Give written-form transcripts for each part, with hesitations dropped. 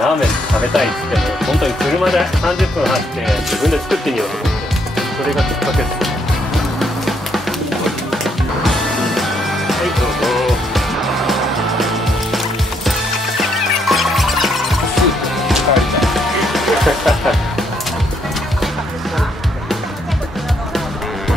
ラーメン食べたいっつっても本当に車で30分走って自分で作ってみようと思って、それがきっかけです。はい、どうぞ。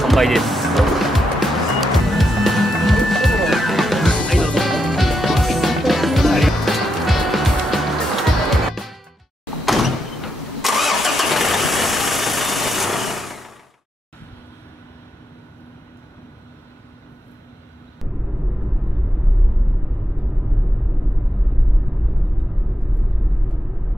乾杯です。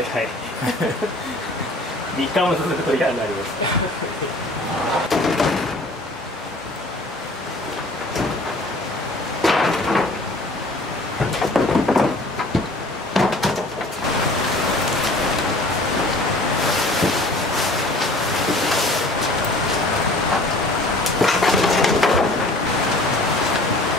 はい。3日も続くと嫌になります。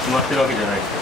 決まってるわけじゃないですよ。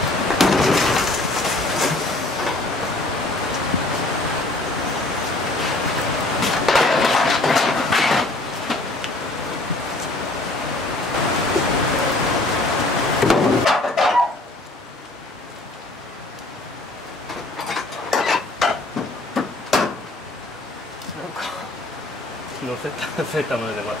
乗せたもので待って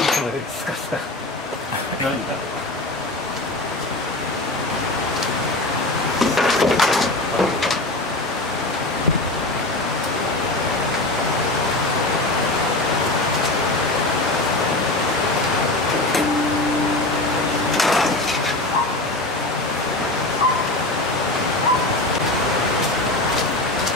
いつもよりスカスカ何だろう。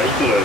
いつもより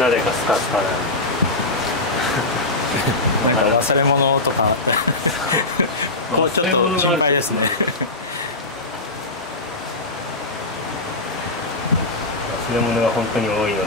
なぜかスカスカななんか忘れ物とかもうちょっと心配ですね。忘れ物が本当に多いので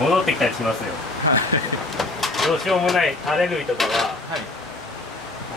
戻ってきたりしますよ。どうしようもないタレ類とかは、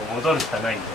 もう戻るしかないんで、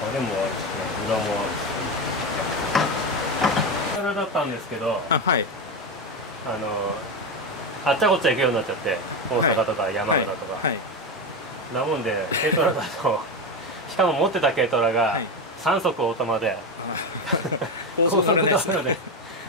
骨もあるしね、裏もあるし。それだったんですけど、あっちゃこっちゃ行くようになっちゃって、大阪とか山形とか、なもんで軽トラだとしかも持ってた軽トラが3速オートマで高速道路で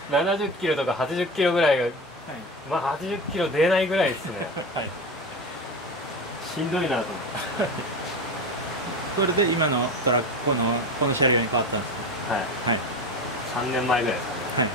70キロとか80キロぐらいが、まあ80キロ出ないぐらいですね。しんどいなと思って。これで今のトラックこの車両に変わったんですか。はい、3年前ぐらいですかね。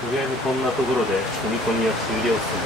とりあえずこんなところで積み込みを終了する。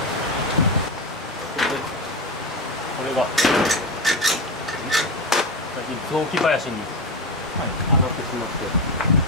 これが雑木林に当たってしまって。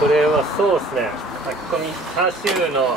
これはそうですね、炊き込みチャーシューの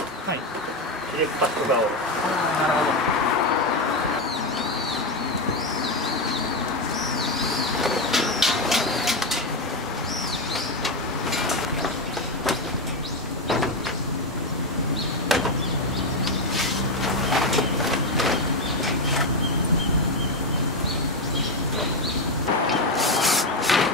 切りパックバオ。なるほど。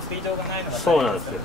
スピードがないのがそうなんですよ。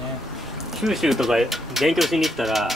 九州とか勉強しに行ったら、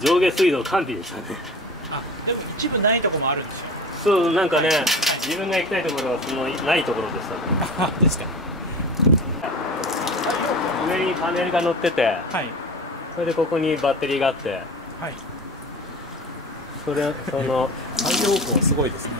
上下水道完備でしたね。あ、でも一部ないところもあるんですよ。そう、なんかね、自分が行きたいところはそのないところでしたね。ですか。上にパネルが乗ってて、それでここにバッテリーがあって、その太陽光すごいですね。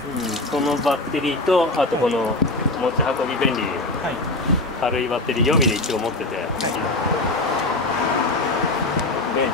そのバッテリーと、あとこの持ち運び便利、軽いバッテリー予備で一応持ってて、便利。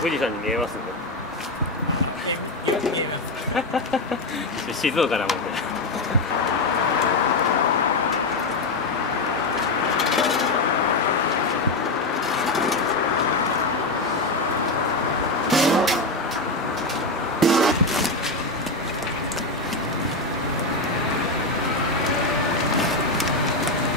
富士山に見えますんで。見えます。静岡なもんで。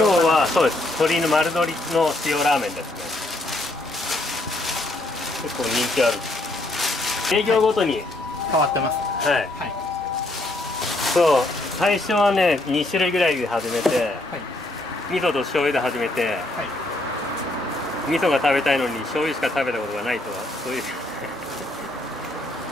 今日はそうです。鶏の丸鶏の塩ラーメンですね。結構人気ある。営業ごとに変わってます。はい。はい。そう最初はね2種類ぐらいで始めて、はい、味噌と醤油で始めて、はい、味噌が食べたいのに醤油しか食べたことがないとはそういう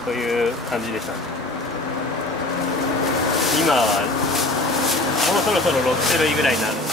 そういう感じでしたね。今はもうそろそろ6種類ぐらいになるので。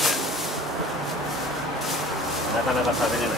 なかなか食べれない。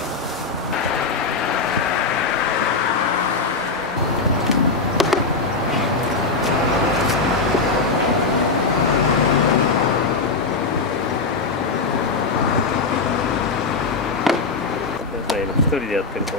一人でやってると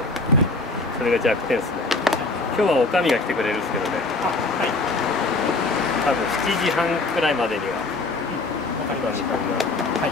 それが弱点ですね。今日はおかみが来てくれるんですけどね。はい。多分7時半くらいまでにはおかみさんが。はい。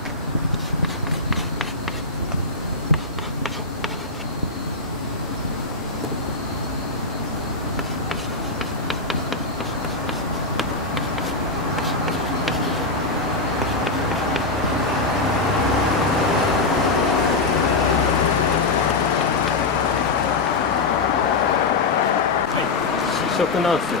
食なんですよ。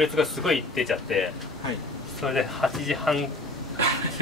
熱がすごい出ちゃって、はい、それで8時半7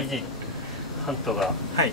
時半とか、はい、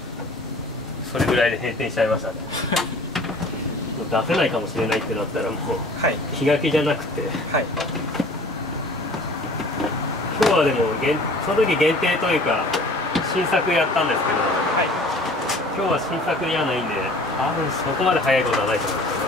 それぐらいで閉店しちゃいましたね。もう出せないかもしれないってなったらもう、はい、気が気じゃなくて、はい、今日はでもその時限定というか新作やったんですけど、はい、今日は新作じゃないんで多分そこまで早いことはないと思うんですけど。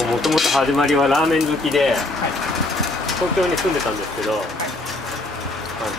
もともと始まりはラーメン好きで、はい、東京に住んでたんですけど、はい、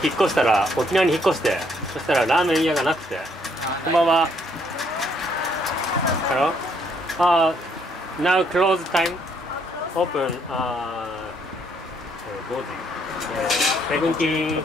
引っ越したら沖縄に引っ越して、そしたらラーメン屋がなくて、こんばんは。Hello? Now close time. Open 5時。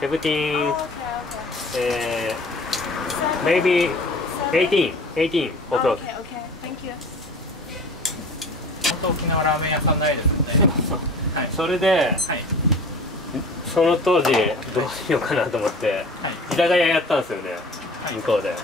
17, maybe 18 o'clock.沖縄ラーメン屋さんないですよね。はい、それで、はい、その当時どうしようかなと思って、はい、居酒屋やったんですよね、はい、向こうで。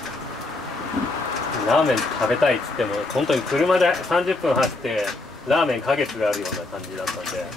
ラーメン食べたいっつっても本当に車で30分走ってラーメン花月があるような感じだったんで、はい、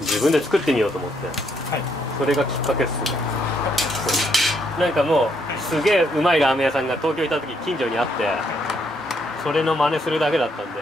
自分で作ってみようと思って、はい、それがきっかけっすね。なんかもうすげえうまいラーメン屋さんが東京行った時近所にあって、それの真似するだけだったんで、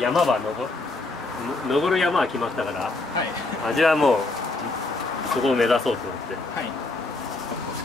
山は登る山は来ましたから、はい、味はもうそこを目指そうと思って、はい、好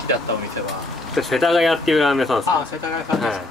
きだったお店は世田谷っていうラーメン屋さんです。あ、世田谷さんです、はい、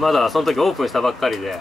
まだその時オープンしたばっかりで、はい、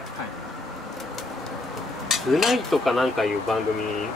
トゥナイトかなんかいう番組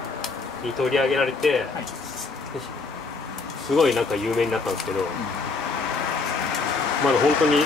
に取り上げられて、はい、すごいなんか有名になったんですけど、うん、まだ本当に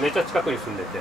めっちゃ近くに住んでて、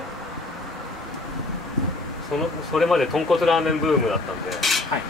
それまで豚骨ラーメンブームだったんで、はい、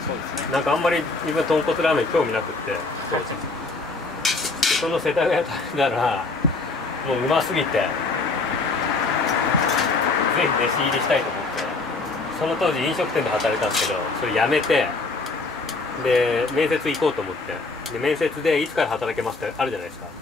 そうですね。なんかあんまり自分豚骨ラーメン興味なくって、はい、その世田谷食べたらもううますぎて、ぜひ弟子入りしたいと思って、その当時飲食店で働いたんですけど、それ辞めて、で面接行こうと思って、で面接でいつから働けますってあるじゃないですか、はい、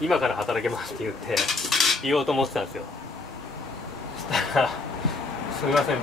今から働けますって言おうと思ってたんですよ。そしたらすみません、そ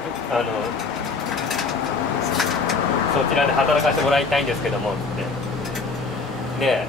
ちらで働かせてもらいたいんですけどもって。で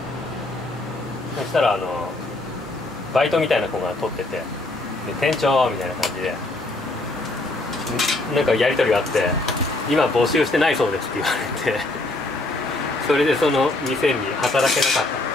そしたらバイトみたいな子が取ってて、で店長みたいな感じでなんかやり取りがあって、今募集してないそうですって言われて、それでその店に働けなかった。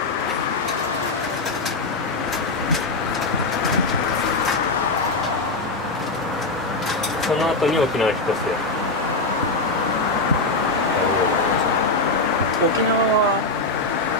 その後に沖縄に引っ越して、沖縄は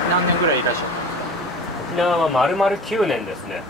何年ぐらいいらっしゃったんですか？沖縄は丸々9年ですね。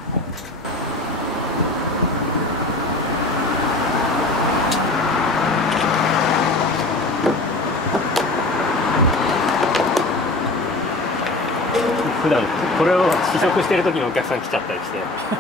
普段これを試食してる時にお客さん来ちゃったりして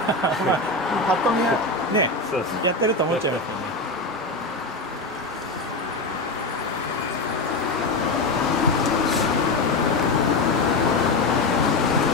パッと見はね、そうそうやってると思っちゃいますよね。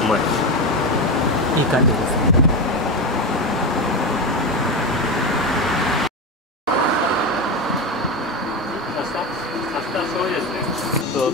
うまい、いい感じですね。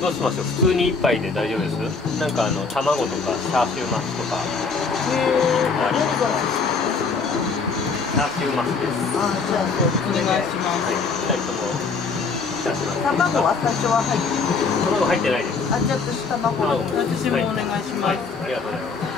どうしましょう。普通に一杯で大丈夫です。なんか卵とかチャーシューマスとか。チャーシューマスです。じゃあお願いします。はい、2人ともチャーシューマス。卵は最初は入ってる。卵入ってないです。じゃあ私卵を。私もお願いします。はい、ありがとうございます。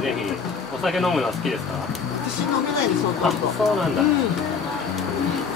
ぜひ。お酒飲むのは好きですか？私飲めないです。そうなんだ。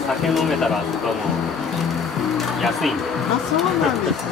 酒飲めたらあそこはもう安いんで。あ、そうなんですね。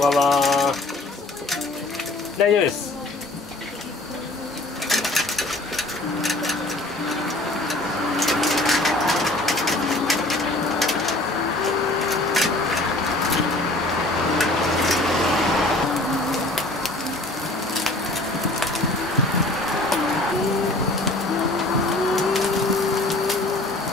わわー。大丈夫です。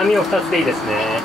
波を2つでいいですね。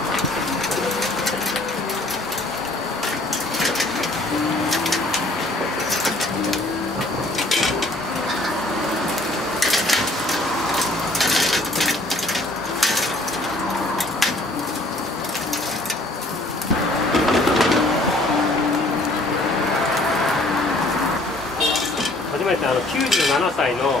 97歳の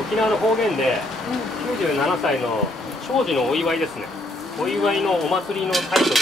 沖縄の方言で97歳の長寿のお祝いですね。お祝いのお祭りのタイトル。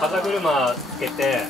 風車つけて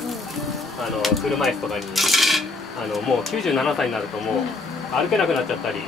車椅子とかにもう97歳になるともう歩けなくなっちゃったり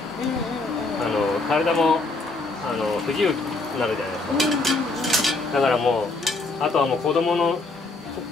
体も不自由になるじゃないですか。だからもうあとはもう子供の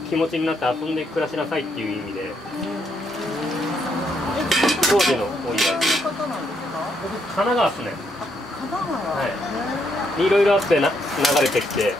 気持ちになって遊んで暮らしなさいっていう意味で。長寿のお祝い。僕神奈川ですね。神奈川。はい。いろいろあって流れてきて。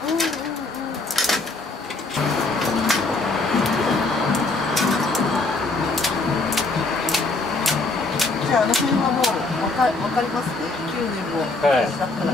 じゃああの辺はもうわかりますね。9年もはい。だったら。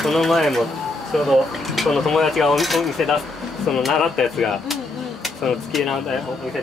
その前もちょうどその友達がお店出す習ったやつが。その月のお店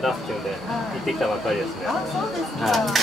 出すっていうので行ってきたばっかりですね。あ、そうですか。はい。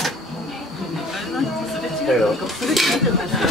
すれ違うかもしれないじゃないですか。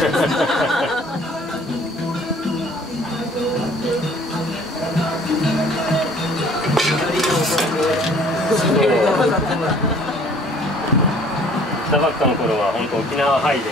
来たばっかの頃は本当沖縄ハイでよ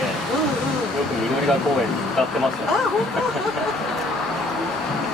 く緑ヶ公園に使ってました。あ、本当。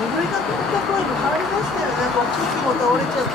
緑ヶ公園も変わりましたよね。こう木々も倒れちゃって。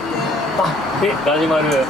ガジュマル。台風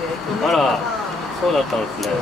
で。あら、そうだったんですね。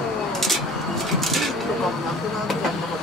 とかもなくなっちゃったこと。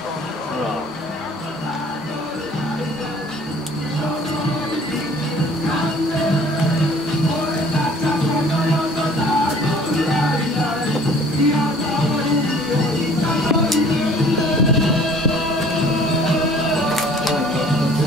あら。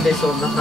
でそんな話。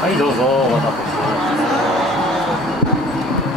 はい、どうぞ、お待たせしました。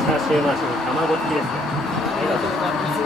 チャーシューマシン、卵付きですね。ありがとうございます。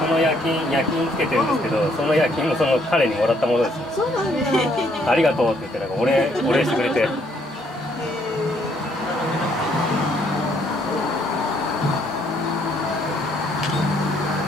その夜勤つけてるんですけど、その夜勤もその彼にもらったものです。そうなんですね。ありがとうって言ってなんかお礼してくれて。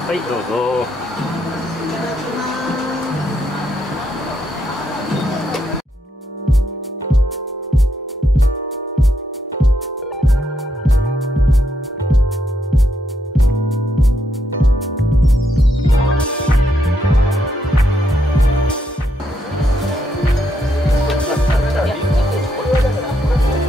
はい、どうぞ。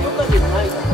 許可でないから。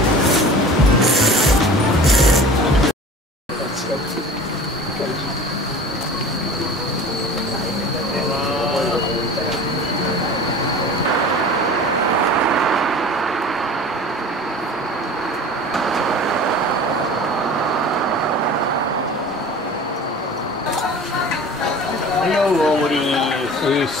うっす。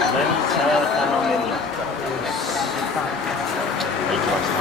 何茶頼めに行くから。行きました。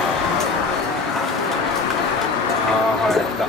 ああ、腹減った。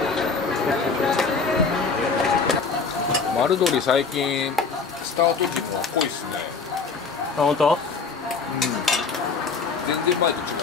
丸鶏最近スタート時も濃いっすね。あ、本当？うん。全然前と違う。ち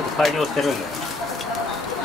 ょっと改良してるんだよ。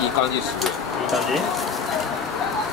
いい感じっすね。いい感じ？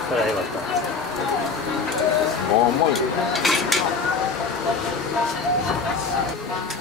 それはよかった。もう重いよ。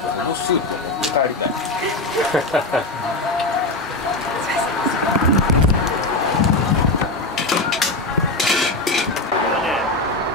このスープを持って帰りたい。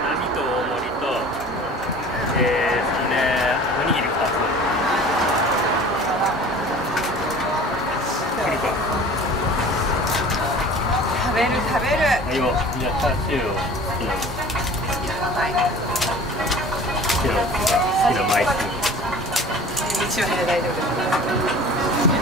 波と大盛りと、そんでおにぎり2つ。来るか。食べる食べる。いいよ。じゃあチャーシューを好きなの。はい。好きな枚数。一枚で大丈夫です。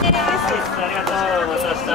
ありがとう。また明日。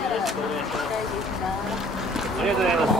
よろしくお願いします。ありがとうございます。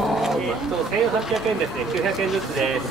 1800円ですね。900円ずつです。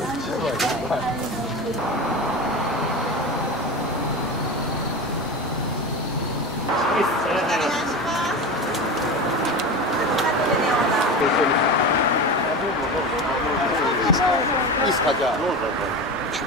いいですか、じゃあ。どうぞ。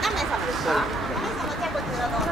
何名様ですか？何名様じゃこちらどうぞ。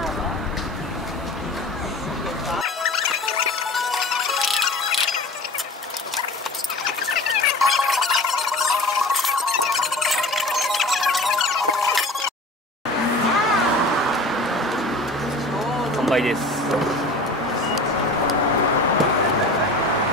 完売です。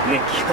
熱気が。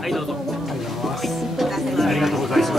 はい、どうぞ。ありがとうございました。こ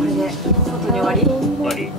れで本当に終わり？終わり。お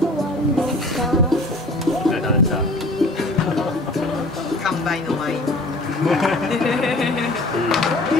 疲れ様でした。完売のワイン。い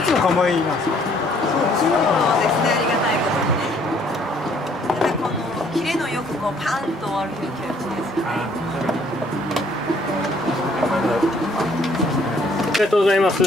つも完売なんですか？そうですね、ありがたいことにね。ただこのキレのよくこうパンと終わる気持ちですよね。ありがとうございます。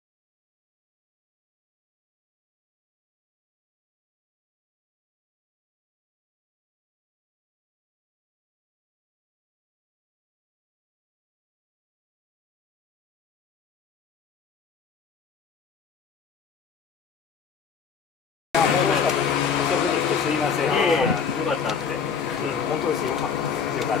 かっ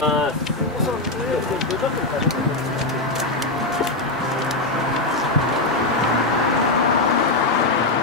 た。あー、お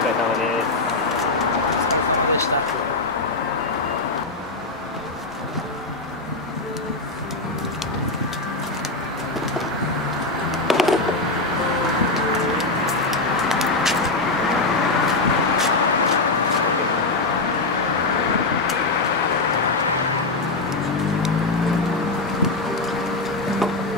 疲れ様です。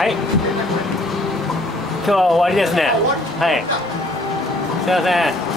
はい、今日は終わりですね。はい、すいません。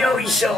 よいしょ。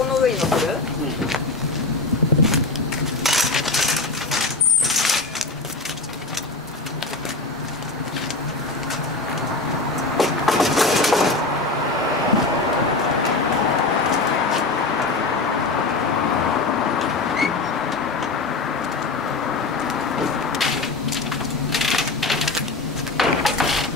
この上に乗せる？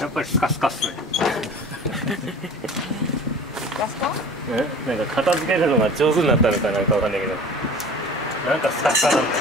やっぱりスカスカっすね。ガスか？なんか片付けるのが上手になったのかなんかわかんないけど、なんかスカスカなんだよ。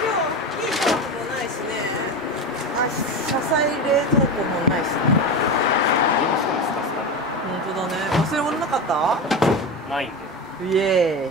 今日いいトラックもないしね。車載冷蔵庫もないしね。どうしてもスカス本当だね。忘れ物なかった？カ。ないんで。イエ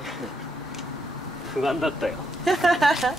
不安だったよ。ーイ。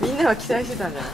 みんなは期待してたんじゃない？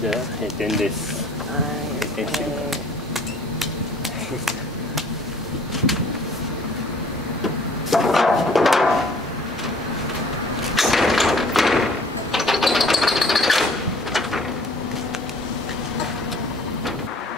じゃあ閉店です。はい。閉店してるか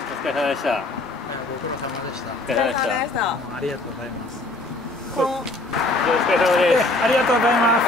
お疲れ様でした。ご苦労様でした。おお疲れ様でした。ありがとうございます。このお疲れ様です。ありがとうございます。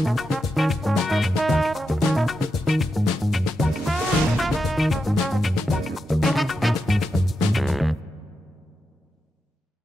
はい。